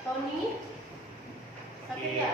Tony? Satu ya?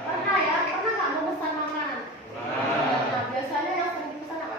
Pernah ya? Pernah nggak memesan makanan? Nah, biasanya yang sering dipesan apa?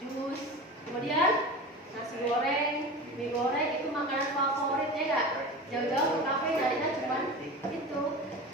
Jus, kemudian nasi goreng, mie goreng, itu makanan favorit ya nggak? Jauh-jauh ke kafe nyarinya cuma itu.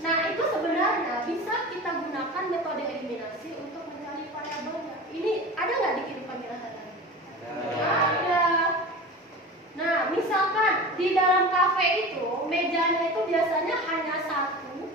Nah, itu sebenarnya bisa kita gunakan metode eliminasi untuk mencari variabelnya. Ini ada nggak di kehidupan kita sehari-hari? Ada. Nah, misalkan di dalam kafe itu mejanya itu biasanya hanya satu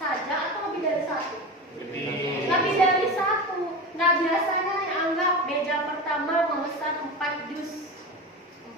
saja atau lebih dari satu? Lebih dari satu. Nah, biasanya yang anggap meja pertama memesan 4 jus,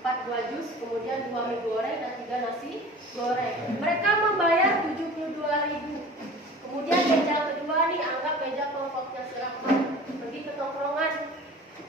4 jus, kemudian 2 mie goreng dan 3 nasi goreng. Mereka membayar 72.000. Kemudian meja kedua nih anggap meja kelompoknya silahkan pergi ke tongkrongan,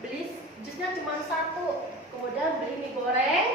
beli jusnya cuma satu, kemudian beli mie goreng,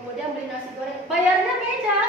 kemudian beli nasi goreng. Bayarnya beda.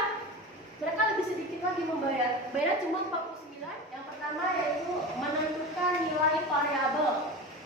Mereka lebih sedikit lagi membayar. Bayarnya cuma 49. Yang pertama yaitu menentukan nilai variabel.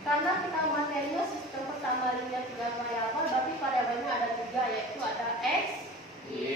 Karena kita materinya sistem persamaan linear 3 variabel, berarti variabelnya ada 3, yaitu ada X,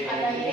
ada Y,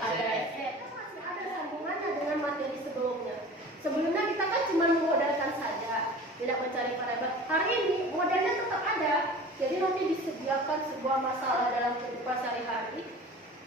ada Z. Masih ada sambungannya dengan materi sebelumnya. Sebelumnya kita kan cuma memodalkan saja, tidak mencari variabel. Hari ini modelnya tetap ada. Jadi nanti disediakan sebuah masalah dalam kehidupan sehari-hari,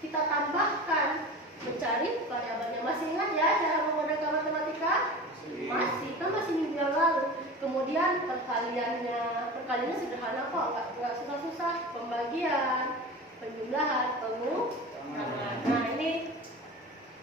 kita tambahkan mencari variabelnya. Masih ingat ya cara memodalkan matematika? Masih, kan masih minggu yang lalu. Kemudian perkaliannya sederhana kok, nggak susah-susah. Pembagian, penjumlahan, pengurangan. Nah, ini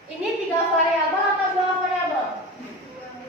3 variabel atau 2 variabel?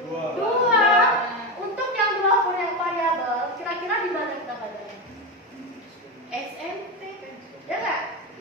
2. Untuk yang 2 variabel, kira-kira di mana kita belajar? SMP, ya nggak?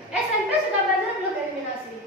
SMP sudah belajar belum eliminasi?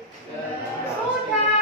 Sudah.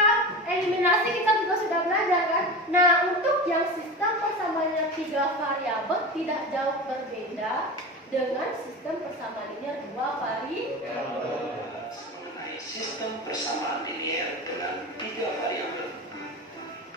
Eliminasi kita juga sudah belajar kan? Nah, untuk yang sistem persamaannya 3 variabel tidak jauh berbeda dengan sistem persamaan linear 2 variabel. Mengenai sistem persamaan linear dengan 3 variabel.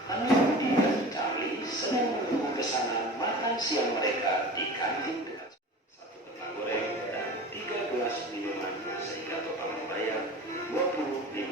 Anu dan Charlie sedang menunggu pesanan makan siang mereka di kantin dekat 1 kentang goreng dan 3 gelas minuman sehingga total membayar Rp25.000.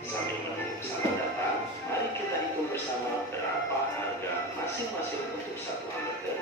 Sambil menunggu pesanan datang, mari kita hitung bersama berapa harga masing-masing untuk 1 hamburger,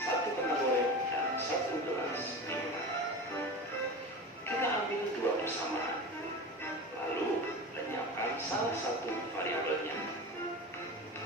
1 kentang goreng dan 1 gelas minuman. Kita ambil 2 persamaan, lalu lenyapkan salah satu variabelnya,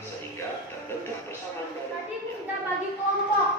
sehingga terbentuk persamaan baru. Tadi kita bagi kelompok.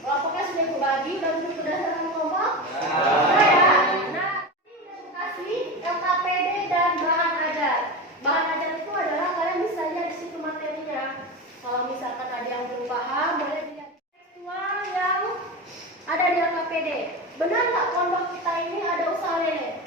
Kelompoknya sudah dibagi dan berdasarkan kelompok. Ya. Nah, ini udah kasih LKPD dan bahan ajar. Bahan ajar itu adalah kalian bisa lihat di situ materinya. Kalau misalkan ada yang belum paham, boleh dilihat tekstual yang ada di LKPD. Benar nggak pondok kita ini ada usaha lele?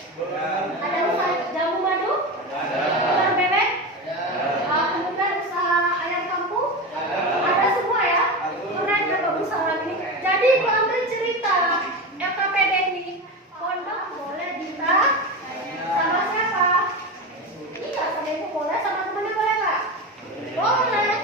Ada usaha jamu madu? Ada bebek? Kemudian usaha ayam kampung? Ada semua ya? Keren ya bagus lagi. Jadi aku ambil cerita LKPD ini. Pondok boleh kita sama siapa? Iya, sama ibu boleh, sama temennya boleh nggak? Boleh.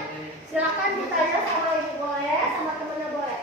Silakan ditanya sama ibu boleh, sama temennya boleh.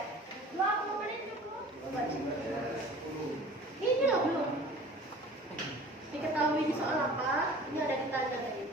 20 menit cukup. Ini loh belum. Diketahui di soal apa? Ini ada ditanya tadi.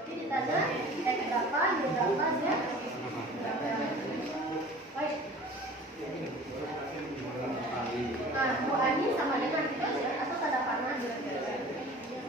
Jadi ditanya berapa, berapa ya? Baik. Nah, Bu Ani sama dengan kita ya, atau tanda panah?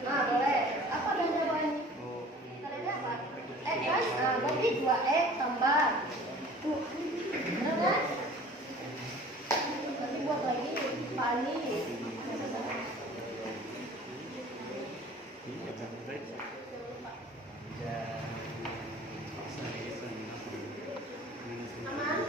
Nah, boleh. Apa bedanya Bu Ani? Bedanya apa? X kan? Nah, berarti 2X tambah. Tuh, benar kan? Berarti buat lagi Pak Ani. Aman?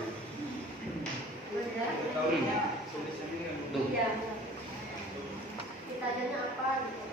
Benar? Iya. Ditanyanya apa gitu.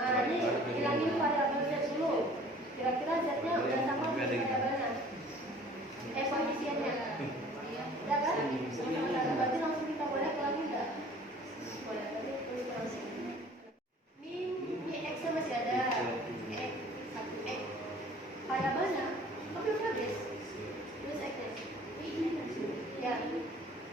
Nah, ini hilangin variabel Z dulu. Kira-kira Z-nya udah sama variabelnya. Koefisiennya. Ya kan? Berarti langsung kita boleh hilangin enggak?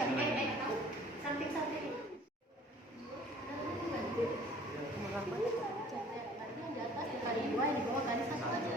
samping-samping. Yang di atas dikali 2, yang di bawah kali 1 aja.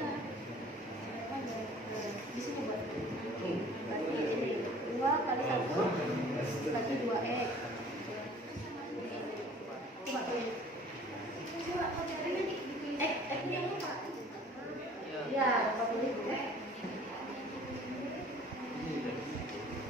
Di sini buat. Berarti ini 2 kali 1 berarti 2x. Coba tulis. X yang lupa. Ya, Bapak tulis.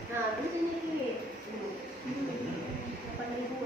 Nah, di sini nih. 8.000.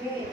Nih.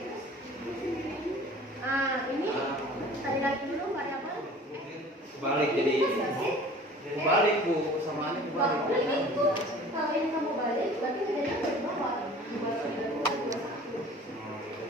Nah, ini tadi lagi dulu variabel. Kebalik jadi kebalik Bu, persamaannya kebalik. Kalau ini kamu balik, berarti bedanya ke bawah. 2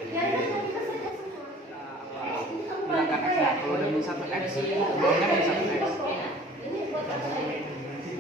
ya, kita saja semua. Ini kamu balik ya. Kalau udah min 1x, bawahnya min 1x. Ini buat apa ini?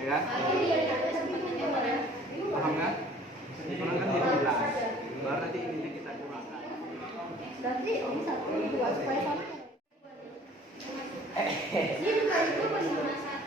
Ya, Ini yang ada sampingnya gimana? paham kan? Kurang kan jadi 11. Baru nanti ininya kita kurangkan. Berarti ini 1, ini 2 supaya sama. Ini juga itu masih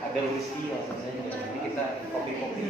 Ada whisky ya sebenarnya. Nanti kita kopi-kopi.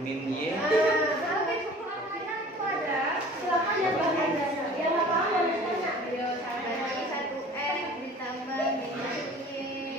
Min Y. Silakan ya Pak Hendra. Ya nggak apa-apa, boleh tanya.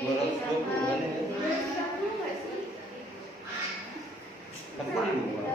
220 kan ya? Kan kali 2.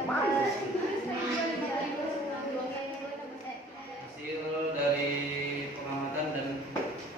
Hasil dari pengamatan dan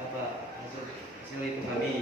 apa hasil itu tadi.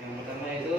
Yang pertama itu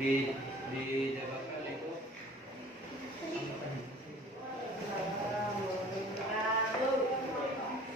dijabarkan itu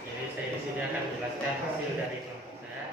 Jadi saya di sini akan menjelaskan hasil dari kelompok saya.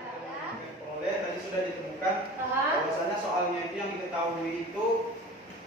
Oleh tadi sudah ditemukan bahwasanya soalnya itu yang diketahui itu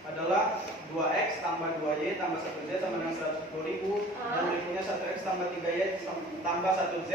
adalah 2x tambah 2y tambah 1z sama dengan 120.000 dan berikutnya 1x tambah 3y tambah 1z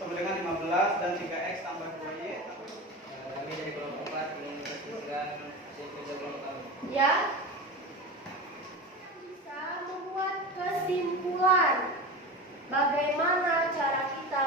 sama dengan 15 dan 3x tambah 2y kami dari kelompok 4 menginvestasikan hasil kerja kelompok kami. Ya. Bisa membuat kesimpulan. Bagaimana cara kita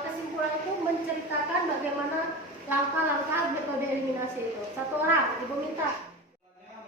kesimpulan itu menceritakan bagaimana langkah-langkah metode eliminasi itu. Satu orang, Ibu minta.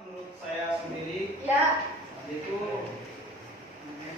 menurut saya sendiri Ya. itu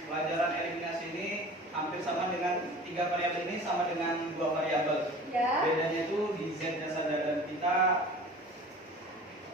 pelajaran eliminasi ini hampir sama dengan 3 variabel ini sama dengan 2 variabel. Ya. Bedanya itu di z-nya saja dan kita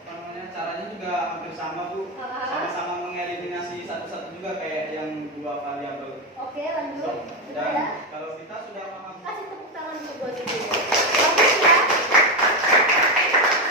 apa namanya caranya juga hampir sama Bu. Sama-sama mengeliminasi satu-satu juga kayak yang 2 variabel. Oke, lanjut. Sudah Dan ya. kalau kita sudah paham Kasih tepuk tangan untuk gue sendiri. Bagus ya.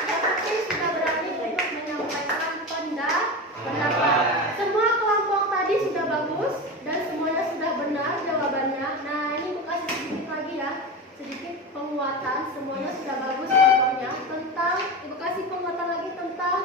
Tapi sudah berani untuk menyampaikan pendapat. Semua kelompok tadi sudah bagus dan semuanya sudah benar jawabannya. Nah, ini mau kasih sedikit lagi ya. Sedikit penguatan. Semuanya sudah bagus contohnya tentang Ibu kasih penguatan lagi tentang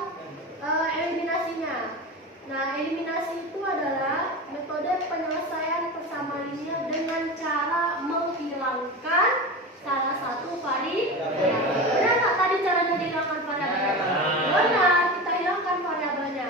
eliminasinya. Nah, eliminasi itu adalah metode penyelesaian persamaan linear dengan cara menghilangkan salah satu variabel. Benar nggak tadi caranya dihilangkan variabelnya? Benar, kita hilangkan variabelnya.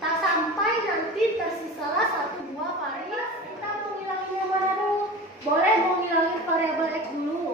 Tak sampai nanti tersisalah 1, 2 variabel. Kita menghilangin yang mana dulu? Boleh menghilangin variabel X dulu,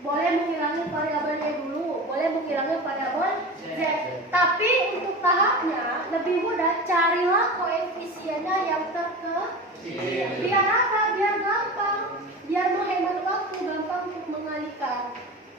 boleh menghilangin variabel Y dulu, boleh menghilangin variabel Z. Tapi untuk tahapnya lebih mudah, carilah koefisiennya yang terkecil. Biar apa? Biar gampang, biar menghemat waktu, gampang untuk mengalihkan.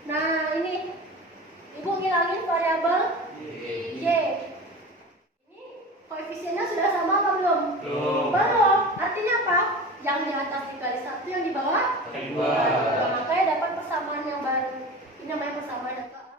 Nah, ini Ibu ngilangin variabel Y. Ini koefisiennya sudah sama apa belum? Belum. Artinya apa? Yang di atas dikali 1, yang di bawah Kali 2. makanya dapat persamaan yang baru. Ini namanya persamaan yang baru.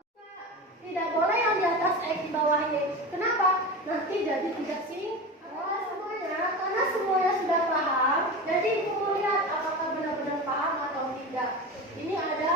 Tidak boleh yang di atas X di bawah Y. Kenapa? Nanti jadi tidak sinkron semuanya. Karena semuanya sudah paham. Jadi Ibu melihat apakah benar-benar paham atau tidak. Ini ada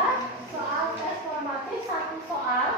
soal tes formatif, 1 soal.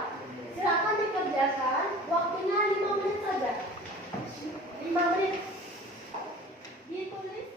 Silakan dikerjakan. Waktunya 5 menit saja. 5 menit. Ditulis.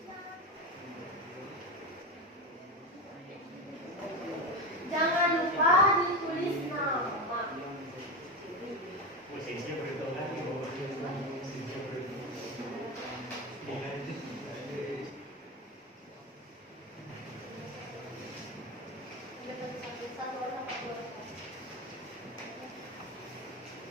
Jangan lupa ditulis nama. Posisinya berhitungan.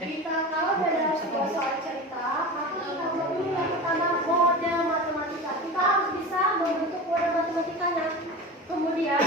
Kita kalau dalam sebuah soal cerita, maka kita perlu yang pertama model matematika. Kita harus bisa membentuk model matematikanya. Kemudian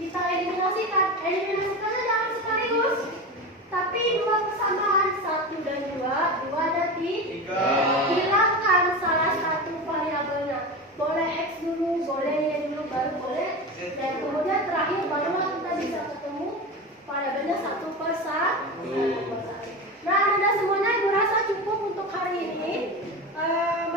kita eliminasikan. Eliminasikannya jangan sekaligus, tapi dua persatu.